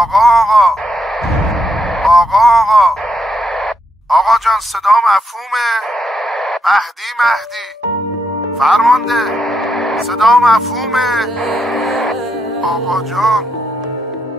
آقا جان صدا مفهومه؟ مهدی فرمانده صدا مفهومه؟ آقا جان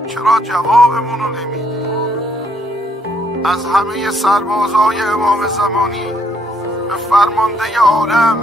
چرا جوابمونو نمیدی؟ از همه سربازای امام زمانی به فرمانده عالم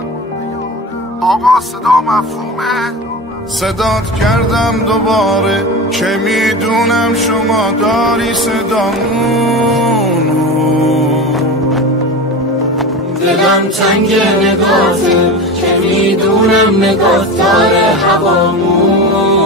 آقا صدا مفهومه؟ صدات کردم دوباره که میدونم شما داری صدامونو. دلم تنگ نگاته که میدونم نگات داره هوامونو.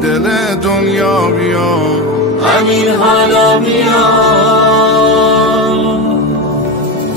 دل دنیا بیا همین حالا بیا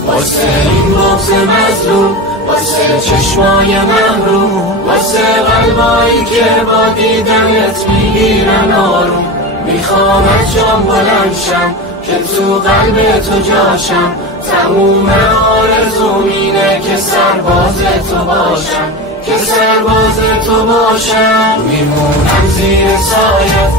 واسه این بغض مظلوم، واسه چشمای محروم، واسه قلبایی که با دیدنت میگیرن آروم. میخوام از جام بلند شم که تو قلب تو جاشم، تموم آرزوم اینه که سرباز تو باشم، که سرباز تو باشم. میمونم زیر سایت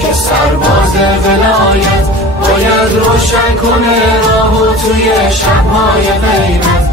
که سرباز ولایت باید روشن کنه راهو توی شبهای غیرت.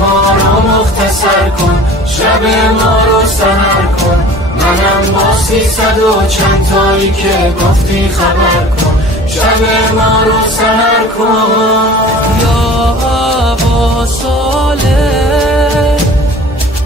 ما رو مختصر کن، شب ما رو سحر کن، منم با 300 و چند تایی که گفتی خبر کن، شب ما رو سحر کن. یا ابا صالح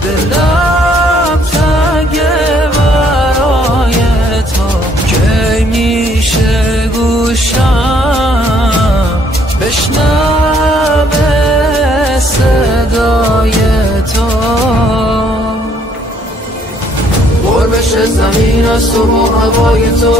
دلم تنگه برای تو، کی میشه گوشم بشنوه صدای تو. پر بشه زمین از تو و هوای تو،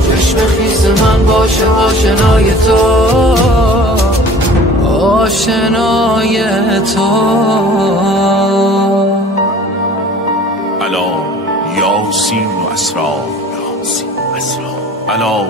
چشم خیس من باشه آشنای تو، آشنای تو. الا یاسین و اسرار، الا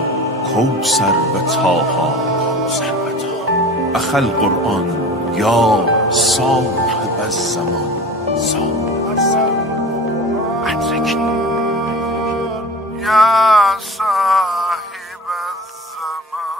کوثر و طاها، اخل قرآن یا صاحب الزمان، ادرکی یا صاحب الزمان.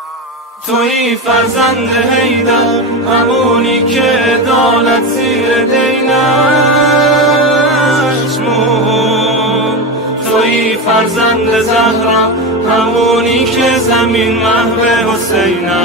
توی فرزند حیدر، همونی که عدالت زیر دینش مون. توی فرزند زهرا، همونی که زمین محو حسینش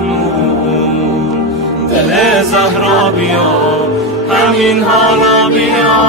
مون. دل زهرا بیا همین حالا بیا،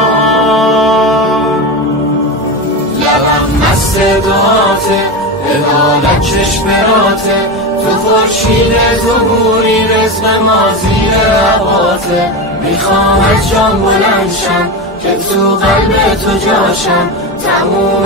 لبم مست دعاته، عدالت چشمراته، تو خورشید ظهوری رزق ما زیر هواته. میخوام از جام بلند شم که تو قلب تو جاشم، تموم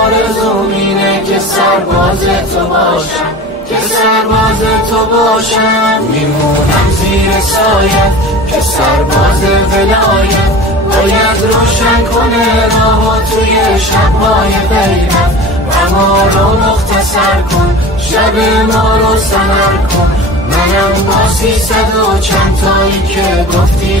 آرزوم اینه که سرباز تو باشم، که سرباز تو باشم. میمونم زیر سایت که سرباز ولایت باید روشن کنه راهو توی شبهای غیرت. و ما رو مختصر کن، شب ما رو سحر کن، منم با 300 و چند تایی که گفتی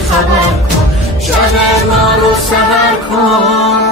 خبر کن، شب ما رو سحر کن.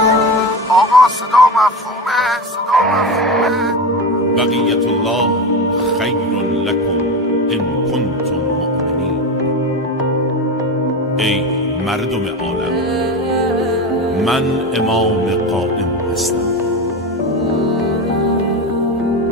آقا صدا مفهومه؟ صدا مفهومه؟ بقیت الله خیر لکم ان کنتم مؤمنین. ای مردم عالم، من امام قائم هستم.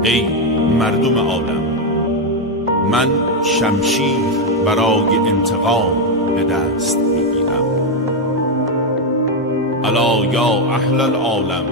ای مردم عالم، من شمشیر برای انتقام به دست میگیرم. الا یا اهل العالم،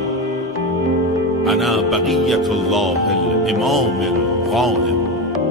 انا بقیت الله الامام القائم،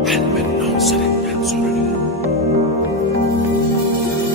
هل من ناصر ینصرنی؟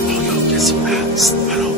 آیا کسی هست برای